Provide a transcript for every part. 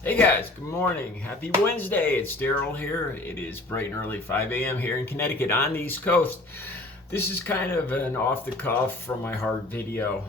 Hey guys, good morning. Happy Wednesday. It's Daryl here. It is bright and early 5 a.m. here in Connecticut on the East Coast. This is kind of an off the cuff from my heart video.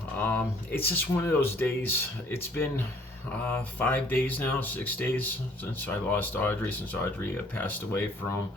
It's just one of those days. It's been 5 days now, 6 days since I lost Audrey, since Audrey passed away from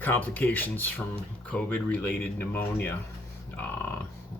complications from COVID related pneumonia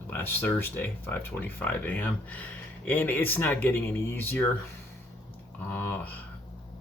last Thursday, 5:25 a.m. And it's not getting any easier.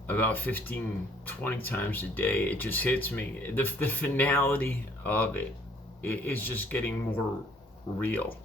About 15, 20 times a day, it just hits me. The finality of it is just getting more real.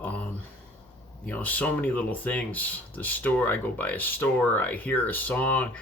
So many little things. The store, I go by a store, I hear a song,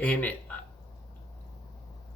and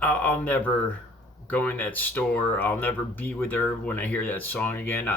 I'll never go in that store. I'll never be with her when I hear that song again.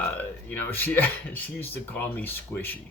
She she used to call me squishy.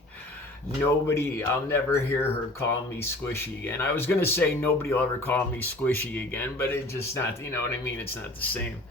I'll never hear her call me squishy. And I was going to say nobody will ever call me squishy again, but it's just not, you know what I mean? It's not the same.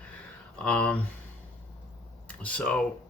So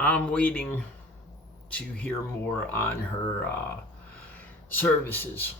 I'm waiting to hear more on her services.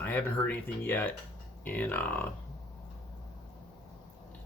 I haven't heard anything yet. And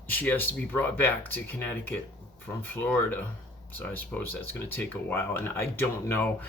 she has to be brought back to Connecticut from Florida. So I suppose that's going to take a while. And I don't know.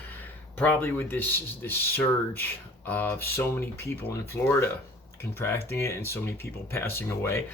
Probably with this surge of so many people in Florida contracting it and so many people passing away,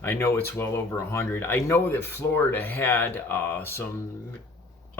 I know it's well over 100. I know that Florida had a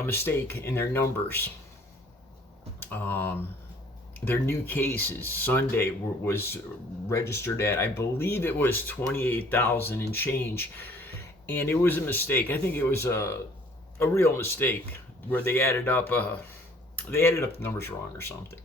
mistake in their numbers. Their new cases Sunday was registered at, I believe it was 28,000 and change, and it was a mistake. I think it was a real mistake where they added up the numbers wrong or something,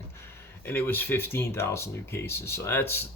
and it was 15,000 new cases. So that's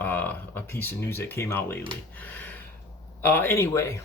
a piece of news that came out lately. Anyway,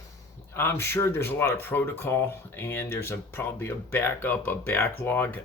I'm sure there's a lot of protocol, and there's probably a backlog.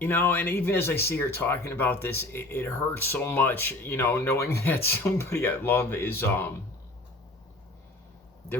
And even as I see her talking about this, it hurts so much. Knowing that somebody I love is there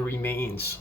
remains.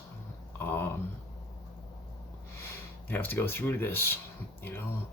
Have to go through this.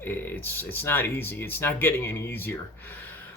It's not easy. It's not getting any easier.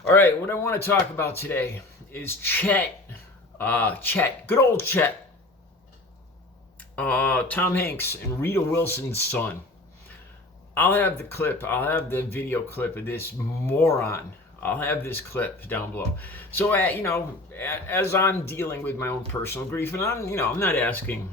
All right, what I want to talk about today is Chet. Good old Chet. Tom Hanks and Rita Wilsons' son. I'll have the video clip of this moron. I'll have this clip down below. So, as I'm dealing with my own personal grief, and I'm not asking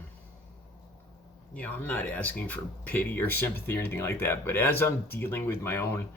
for pity or sympathy or anything like that, but as I'm dealing with my own,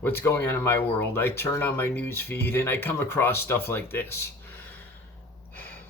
what's going on in my world, I turn on my news feed and I come across stuff like this.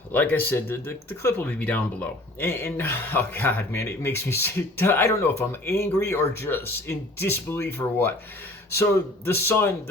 Like I said, the clip will be down below. And oh God, man, it makes me sick. I don't know if I'm angry or just in disbelief or what. So the son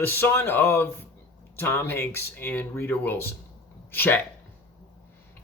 of Tom Hanks and Rita Wilson, Chet.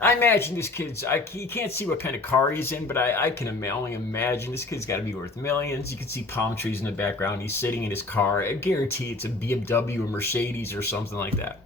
I imagine this kid's, you can't see what kind of car he's in, but I can only imagine this kid's got to be worth millions. You can see palm trees in the background. He's sitting in his car. I guarantee it's a BMW or Mercedes or something like that.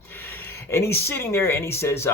And he's sitting there and he says,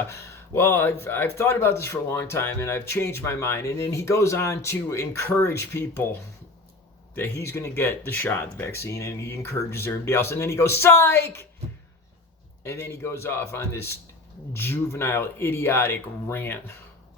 well, I've thought about this for a long time and I've changed my mind. And then he goes on to encourage people that he's going to get the shot, the vaccine, and he encourages everybody else. And then he goes, psych! And then he goes off on this juvenile, idiotic rant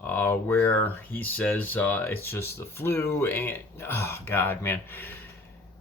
where he says it's just the flu. And oh God, man,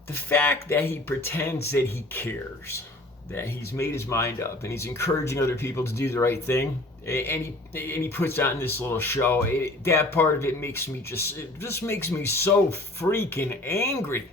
the fact that he pretends that he cares, that he's made his mind up and he's encouraging other people to do the right thing, and he puts on this little show, that part of it makes me just makes me so freaking angry,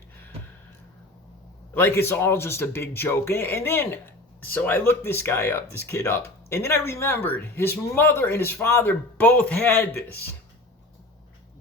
like it's all just a big joke. And then so I looked this kid up, and then I remembered his mother and his father both had this.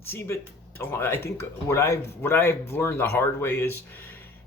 See, but I think what I've learned the hard way is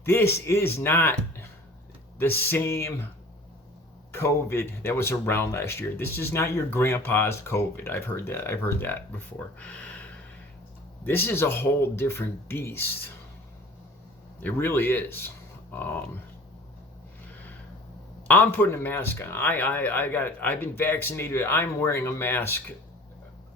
this is not the same COVID that was around last year. This is not your grandpa's COVID. I've heard that before. This is a whole different beast. It really is. I'm putting a mask on. I've been vaccinated. I'm wearing a mask.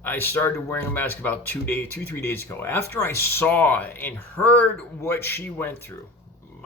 I started wearing a mask about 2, 3 days ago. After I saw and heard what she went through,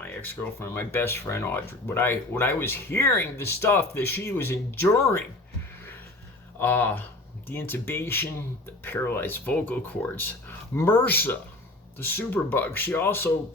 my ex-girlfriend, my best friend Audrey, what I was hearing, the stuff that she was enduring, the intubation, the paralyzed vocal cords, MRSA, the superbug. She also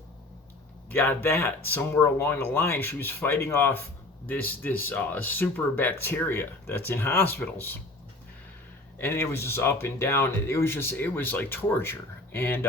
got that somewhere along the line. She was fighting off this super bacteria that's in hospitals, and it was just up and down. It was like torture. And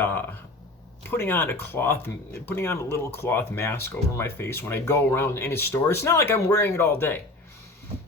putting on a little cloth mask over my face when I go around in a store. It's not like I'm wearing it all day.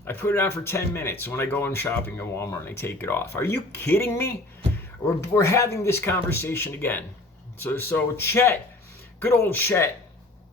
I put it on for 10 minutes when I go in shopping at Walmart and I take it off. Are you kidding me? We're having this conversation again. So Chet, good old Chet,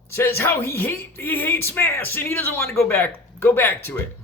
says how he hates masks and he doesn't want to go back to it.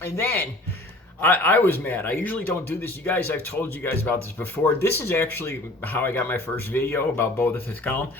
And then I was mad. I usually don't do this. You guys, I've told you guys about this before. This is actually how I got my first video about Bo the Fifth Column.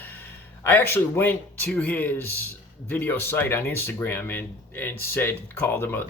I actually went to his video site on Instagram and called him a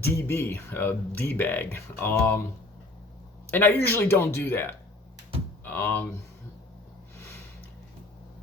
DB, a D-bag. And I usually don't do that.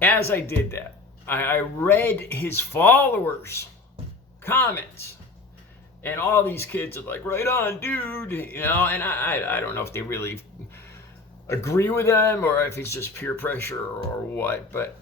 As I did that, I read his followers' comments. And all these kids are like, right on, dude, you know, and I don't know if they really agree with them or if it's just peer pressure or what, but,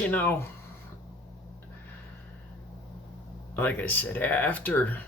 you know, like I said, after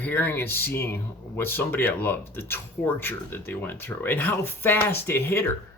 hearing and seeing what somebody I loved, the torture that they went through and how fast it hit her,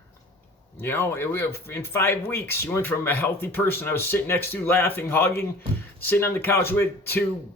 you know, in 5 weeks, she went from a healthy person I was sitting next to, laughing, hugging, sitting on the couch with, to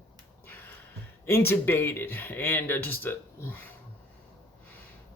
intubated. And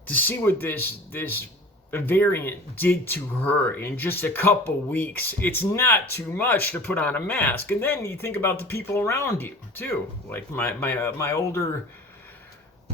to see what this variant did to her in just a couple weeks, it's not too much to put on a mask. And then you think about the people around you too, like my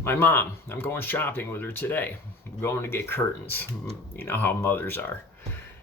mom. I'm going shopping with her today. I'm going to get curtains. You know how mothers are.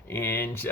And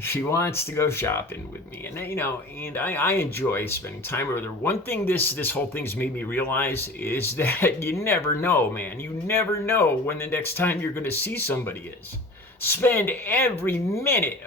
she wants to go shopping with me. And, you know, and I enjoy spending time with her. One thing this whole thing's made me realize is that you never know, man. You never know when the next time you're going to see somebody is. Spend every minute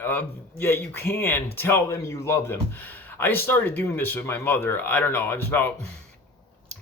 that you can. Tell them you love them. I started doing this with my mother. I don't know. It was about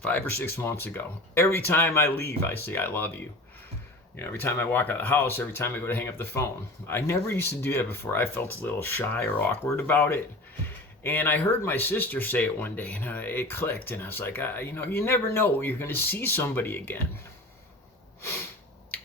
5 or 6 months ago. Every time I leave, I say, I love you. You know, every time I walk out of the house, every time I go to hang up the phone. I never used to do that before. I felt a little shy or awkward about it. And I heard my sister say it one day, and it clicked. And I was like, you know, you never know when you're going to see somebody again.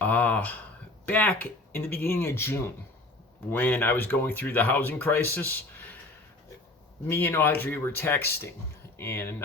Back in the beginning of June, when I was going through the housing crisis, me and Audrey were texting. And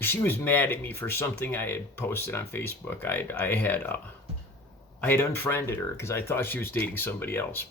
she was mad at me for something I had posted on Facebook. I had unfriended her because I thought she was dating somebody else.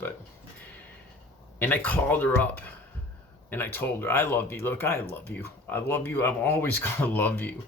And I called her up and I told her, I love you. Look, I love you. I love you. I'm always gonna love you.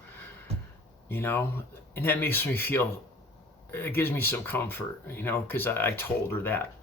You know, and that makes me feel. It gives me some comfort. You know, because I told her that.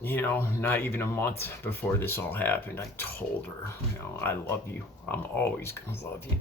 You know, not even a month before this all happened, I told her, you know, I love you. I'm always gonna love you.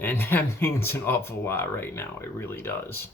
And that means an awful lot right now. It really does.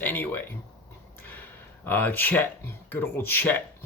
Anyway, Chet, good old Chet.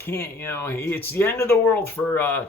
Can't, you know, it's the end of the world for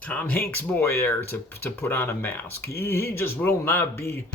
Tom Hanks' boy there to put on a mask. He just will not be,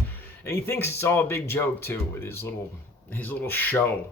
and he thinks it's all a big joke too with his little show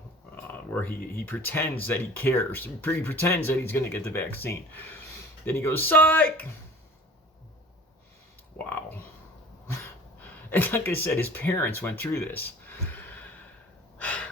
where he pretends that he cares. He pretends that he's going to get the vaccine. Then he goes, psych! Wow. And like I said, his parents went through this.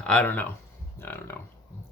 I don't know.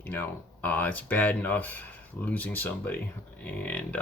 You know, it's bad enough losing somebody and,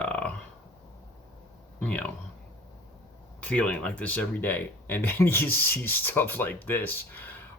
you know, feeling like this every day. And then you see stuff like this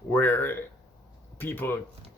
where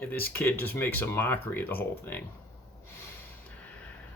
this kid just makes a mockery of the whole thing.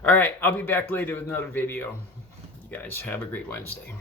All right, I'll be back later with another video. You guys have a great Wednesday.